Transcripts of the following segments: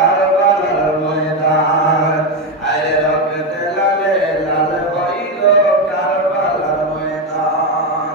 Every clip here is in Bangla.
কারবালার ময়দান আরে রক্তে লালে লাল হইল কারবালার ময়দান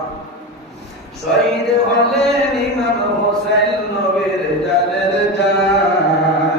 শহীদ হলেন ইমাম হোসেন নবীর জানের জান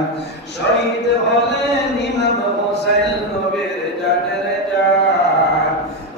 শহীদ হলেন ইমাম হোসেন নবীর জানের জান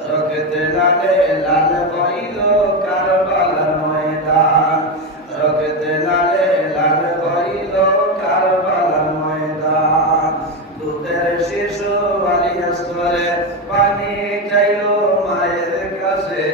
রক্তে লালে লাল হইল কারবালার ময়দান রক্তে লালে লাল হইল কারবালার ময়দান দুধের শিশু বালিয়া স্তরে পানি চাইল মায়ের কাছে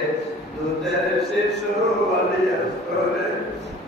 দুধের শিশু বালিয়া স্তরে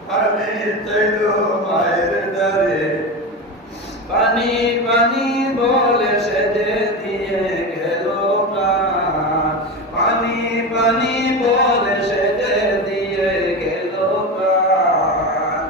পানি চাইল মায়ের দ্বারে পানি পানি বলে সেজে দিয়ে গেল প্রাণ পানি পানি বলে সেজে দিয়ে গেল প্রাণ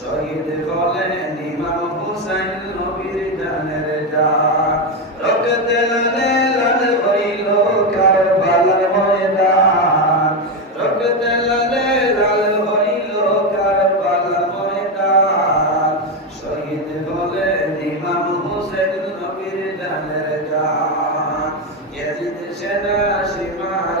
শহীদ হলেন ইমাম হোসেন নবীর জানের জান রক্তে লালে লাল হইল কারবালার ময়দান রক্তে লালে লাল হইল কারবালার ময়দান শহীদ হলেন ইমাম হোসেন নবীর জানের জান ইয়াজিদ সেনা সীমার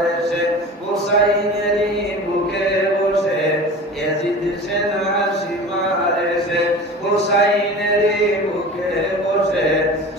এসে হুসাইনেরই বুকে বসে ইয়াজিদ সেনা সীমার এসে হুসাইনেরই বুকে বসে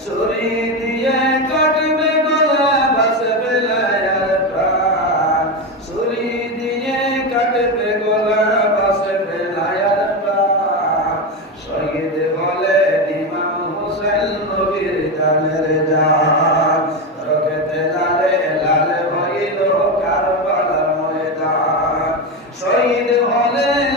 ছুরি দিয়ে কাটবে গলা বাঁচবে লায়ার প্রাণ ছুরি দিয়ে কাটবে গলা বাঁচবে লায়ার প্রাণ শহীদ হলেন ইমাম হোসেন নবীর জানের জান রক্তে লালে লাল হইল কারবালার ময়দান শহীদ হলেন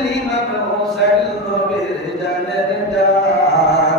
ইমাম হোসেন নবীর জানের জান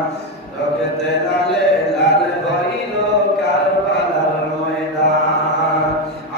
রক্তে লালে লাল হইল কারবালার ময়দান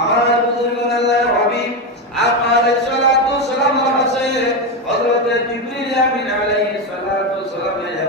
আমার বুজুর্গগণ আল্লাহর হাবিব আপনার সালাতু সালাম আছে হযরত জিবরিল আমিন আলাইহিস সালাতু সালাম ইয়া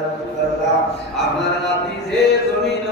রাসূলুল্লাহ আপনার নাতি যে জমিন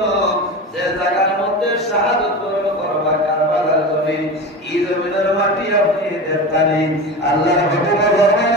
যে জায়গার মধ্যে শাহাদাত বরণ করবা কারবালার জমিন এই জমিনের মাটি আপনি দেবতানি আল্লাহর হুকুমে ফরমান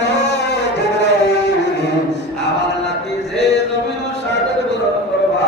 আমার নাতি যে জমিন শাহাদাত বরণ করবা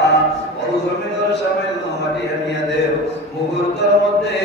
ওই জমিনের সামনে মাটি আনিয়া দেব মুহূর্তের মধ্যে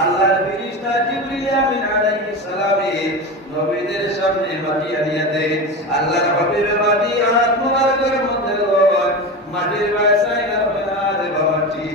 আল্লাহর ফেরেশতা জিবরিল আমিন আলাইহিস সালামে নবীদের সামনে মাটি আনিয়া দেয় আল্লাহর হাবিবের মাটি হাত মুবারকের মধ্যে লয় মাটির বাসায় না রে বাবাটি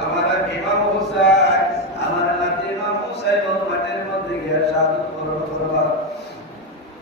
আমার ইমাম হোসেন আমার নাতি ইমাম হোসেন মাটির মধ্যে গিয়ে শাহাদাত বরণ করবা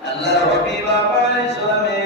আল্লাহর হাবিব আলাইহিস সালামে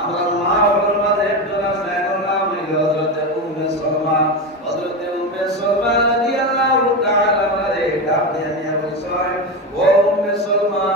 আমরা মা বাবার মাঝে একজন আছে নাম হইল হযরত উম্মে সালমা হযরত উম্মে সালমা রাদিয়াল্লাহু তাআলা আনহা ডাক দিয়ে নিয়ে বলছেন ও উম্মে সালমা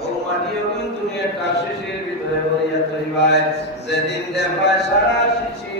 ও মাটিও কিন্তু একটা শিশির ভিতরে ভরিয়া তৈবায় যেদিন দেখায় সারা শিশি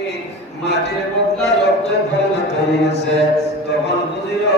মাটির বদলা রক্ত পরিণত হয়ে গেছে তখন বুঝিও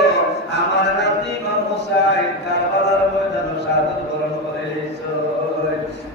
আমার নাতি ইমাম হোসেন কারবালার ময়দানে শাহাদাত বরণ করে এসেছে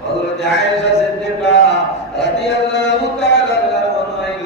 হযরত আয়েশা সিদ্দিকা রাদিয়াল্লাহু তাআলা আনহা বলেন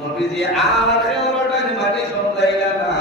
নবীজি আর খেলবাটার মাটি সন্ধাইলা না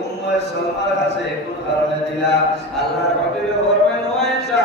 উম্মে সালমার কাছে কোন কারণে দিলা আল্লাহর হাবিব ফরমান আয়েশা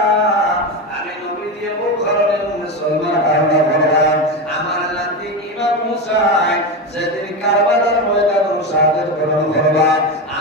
আমি নবীজি ও কারণে উম্মে সালমার কারণে বললাম আমার নাতি ইমাম হোসেন যেদিন কারবালার ময়দানে শাহাদাত বরণ করবা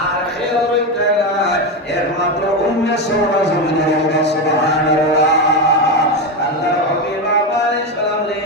আর খেল হইতে না একমাত্র উম্মে সালমা জমিনে সুবহানাল্লাহ আল্লাহর হাবিব আলাইহিস সালাম রে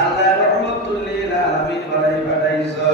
আল্লাহ রহমাতুল লিল আলামিন বানাই পাঠাইছে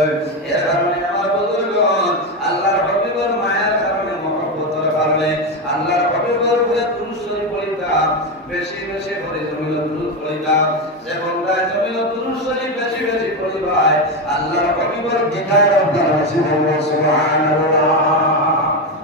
এর কারণে আমার বুজুর্গগণ আল্লাহর হাবিবের মায়ার কারণে মহব্বতের কারণে আল্লাহর হাবিবের উপরে দুরূদ শরীফ পড়িতাম বেশি বেশি করে জমিল দুরূদ পড়িতাম যে বান্দা জমিল দুরূদ শরীফ বেশি বেশি পড়িবায় আল্লাহর হাবিবের দিদার আপনার নসিব হবে সুবহানাল্লাহ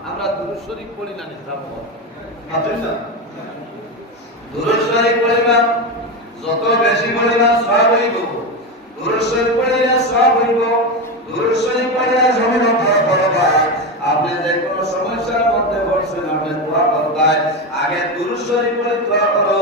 আমরা দুরূদ শরীফ পড়ি না যাব মাত্র দুরূদ শরীফ পড়িবা যত বেশি পড়িবা সওয়াব হইব দুরূদ শরীফ পড়িলে সওয়াব হইব দুরূদ শরীফ পড়িলে জমিন পড়বা আপনি যে কোনো সমস্যার মধ্যে পড়ছেন আপনি দোয়া করবেন আগে দুরূদ শরীফ পড়ে দোয়া করো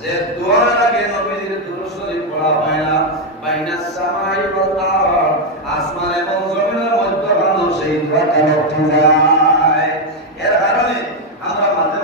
যে দোয়ার আগে নবীজির দুরূদ শরীফ পড়া হয় না বাইনাস সামাই ওয়াল আরদ আসমান এবং জমিনের মধ্যখানে সেই দোয়াটা উঠে যায় এর কারণে আমরা মাঝে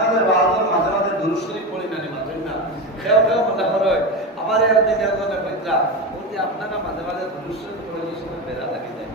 মাঝে দুরূদ শরীফ পড়ি না মাত্র না খেও খেও মনে করে আমার এর দিকে একজন কইতা ওই আপনারা মাঝে মাঝে দুরুশ্বরী পড়ার সময় বেড়া লাগে যায়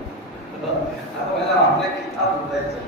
আমি বললাম আপনি কিতাব বুঝাইছেন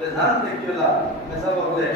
বেজান দেখিওলা মেসা বলে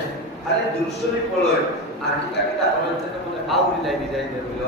খালি দুরুশ্বরী পড়ো আর কিতা কিতা করেন সেটা বলে আউরি লাইনি যাইতে বলে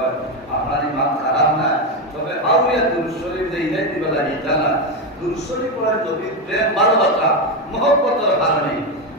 আপনার ইমান খারাপ না তবে আউরিয়া দুরুশ্বরী যে ইলাই দিবে লাগে জানা দুরুশ্বরী পড়ার নবীর প্রেম ভালোবাসা মহব্বতের কারণে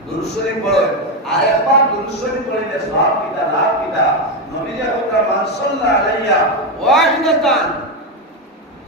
দুরুশ্বরী পড়ো আর একবার দুরুশ্বরী পড়িলে সওয়াব কিতা লাভ কিতা নবী যে কথা মান সাল্লাল্লাহু আলাইহি ওয়াহিদাতান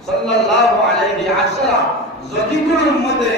সাল্লাল্লাহু আলাইহি আশরা যদি কোন উম্মতে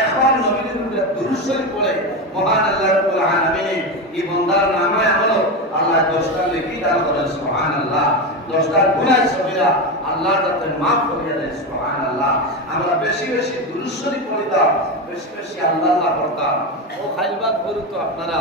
একবার নবীর উপরে দুরূদ শরীফ পড়ে মহান আল্লাহ রাব্বুল আলামিন এই বান্দার নামে আমল আল্লাহ 10টা নেকি দান করেন সুবহানাল্লাহ 10টা গুনাহ সবিরা আল্লাহ তাতে maaf করে দেয় সুবহানাল্লাহ আমরা বেশি বেশি দুরূদ শরীফ পড়িতাম বেশি বেশি আল্লাহ আল্লাহ করতাম ও খাইবাত করু তো আপনারা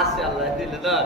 আছে আল্লাহ দিলে না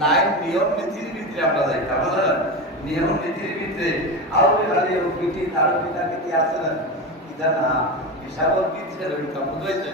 লাইন নিয়ম নীতির ভিতরে আমরা যাইতাম না নিয়ম নীতির ভিতরে আউরে খালি ও পিটি তার পিতা কি আছে না এটা না হিসাবর ভিতরে রইতাম বুঝাইছে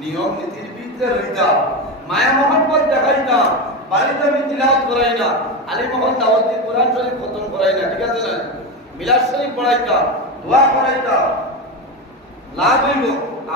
নিয়ম নীতির ভিতরে রইতাম মায়া মোহাম্মদ দেখাইতাম বাড়িতে আমি তিলাওয়াত করাই না আলী মোহাম্মদ দাওয়াতি কোরআন শরীফ খতম করাই না ঠিক আছে না মিলাদ শরীফ পড়াইতাম দোয়া করাইতাম লাভ হইব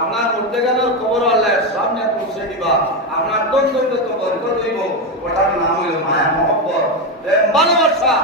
আপনার মুর্দেগানের কবর আল্লাহর সামনে পৌঁছে দিবা আপনার দন্দইত তো বরকত হইব ওটার নাম হইল মায়া মোহাম্মদ প্রেম ভালোবাসা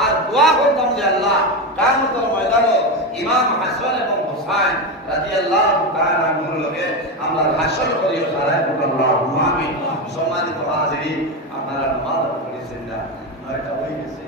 আর দোয়া করতাম যে আল্লাহ কিয়ামতের ময়দানে ইমাম হাসান এবং হুসাইন রাদিয়াল্লাহু তাআলা আনহুর লগে আমরা হাসর করিও সারাই আল্লাহুম্মা আমিন সম্মানিত হাজিরিন আপনারা নামাজ পড়েছেন না নয়টা হয়ে গেছে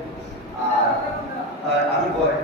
আর আমি কই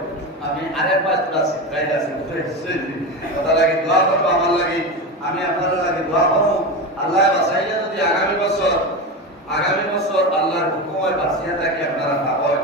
আমি আরেকবার ক্লাসে গাইডাছি কথা লাগে দোয়া করব আমার লাগি আমি আপনাদের লাগি দোয়া করব আল্লাহ বাঁচাইলে যদি আগামী বছর আল্লাহর হুকুমে বাঁচিয়ে থাকি আপনারা থাকয়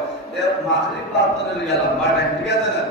মাগরিব প্রার্থনা গেলাম বাটা ঠিক আছে না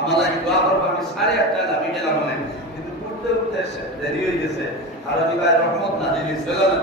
আমার লাগি দোয়া করব আমি 8:30 নামি গেলাম মানে কিন্তু পড়তে পড়তে দেরি হয়ে গেছে আর আমি ভাই রহমত না দিলি ছিল না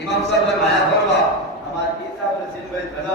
ইমাম সাহেব মায়া করবা আমার কি সাহেব চিনবে না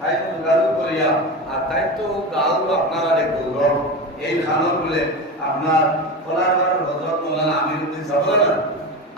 তাই তো গালু করিয়া আর তাই তো গালু আপনারা দেখুন এই খানর বলে আপনার ফলারবার হযরত মাওলানা আমিরউদ্দিন সাহেব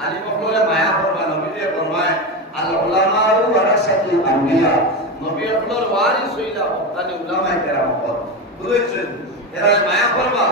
আলী মখলুরে মায়া করবা নবীয়ে ফরমায় আল উলামাউ ওয়ারাসাতুল আম্বিয়া নবী আপনার ওয়ারিস হইলা তানি উলামায়ে কেরাম বুঝছেন এরা মায়া করবা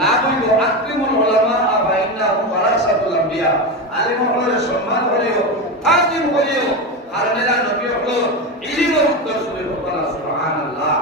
লাভ হইব আকরিমুল উলামা ফাইন্নাহুম ওয়ারাসাতুল আম্বিয়া আলী মখলুরে সম্মান করিও তাজিম করিও কারণ এরা নবী আপনার ইলমের উত্তর শুনে বলা সুবহানাল্লাহ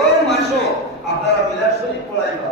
ও মাসো আপনারা মিলাদ শরীফ পড়াইবা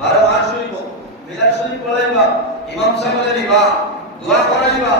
12 মাস হইব মিলাদ শরীফ পড়াইবা ইমাম সাহেবের দিবা দোয়া করাইবা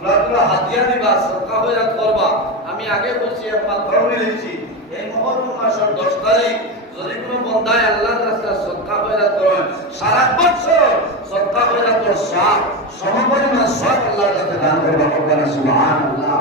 দোয়া হাদিয়া দিবা সদকা খয়রাত করবা আমি আগে বলছি একবার ধরে নিয়েছি এই মুহররম মাসের 10 তারিখ যদি কোনো বান্দায় আল্লাহর রাস্তায় সদকা খয়রাত করেন সারা বছর সদকা খয়রাতের সমপরিমাণ সওয়াব আল্লাহর কাছে দান করবা বলেন সুবহানাল্লাহ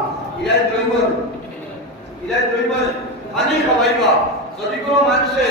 ইলাই দইবল পানি খাওয়াইবা যদি কোনো মানুষে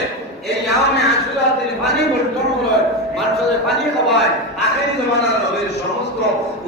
এই ইয়ামে আশুরাতে পানি বন্টন করে মানুষের পানি খাওয়ায় আখেরি জামানার নবীর সমস্ত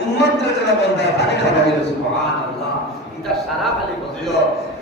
উম্মতদের জন্য বন্দায় পানি খাওয়াইবে সুবহানাল্লাহ এটা সারা খালি বুঝিল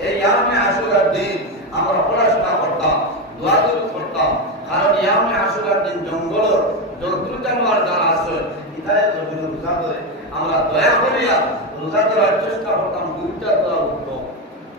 এই ইয়ামে আশুরার দিন আমরা পড়াশোনা করতাম দোয়া করতাম কারণ ইয়ামে আশুরার দিন জঙ্গল জন্তু জানোয়ার যারা আছে ইতারে জমিন রোজা ধরে আমরা দয়া করিয়া রোজা ধরার চেষ্টা করতাম দুইটা দোয়া উঠতো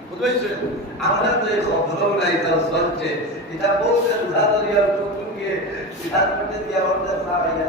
বুঝেছেন আমরা তো এই খবরও নাই তার চলছে এটা বলছে রোজা ধরিয়ার চতুর্কে সিদ্ধান্ত করতে দিয়া বলতে সাহায্য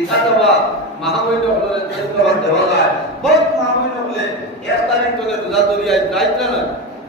এটা দেওয়া মহাবৈন হলেন চেষ্টা দেওয়া যায় বহুত মহাবৈন হলে 1 তারিখ ধরে রোজা ধরিয়ায় যাইতে না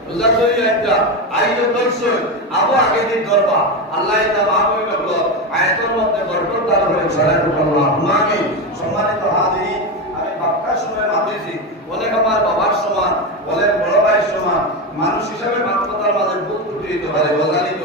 রোজা ধরিয়াইটা আইলো দর্শন আবু আগে দিন ধরবা আল্লাহ এটা মহাবৈন হলো আয়াতের মধ্যে বরকত দান করে সালাত আল্লাহুম্মা আমিন সম্মানিত হাজিরিন আমি বাক্কার সময় মাপেছি অনেক আমার বাবার সমান অনেক বড় ভাইয়ের সমান মানুষ হিসাবে মাত্রতার মাঝে ভুল ত্রুটি হইতে পারে অজানিত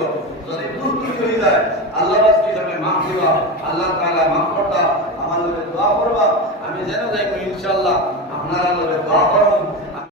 যদি ভুল ত্রুটি হয়ে যায় আল্লাহ রাস্তা হিসাবে মাফ দিবা আল্লাহ তাআলা মাফ করতা আমার লগে দোয়া করবা আমি যেন যাইব ইনশাআল্লাহ আপনারা লগে দোয়া করব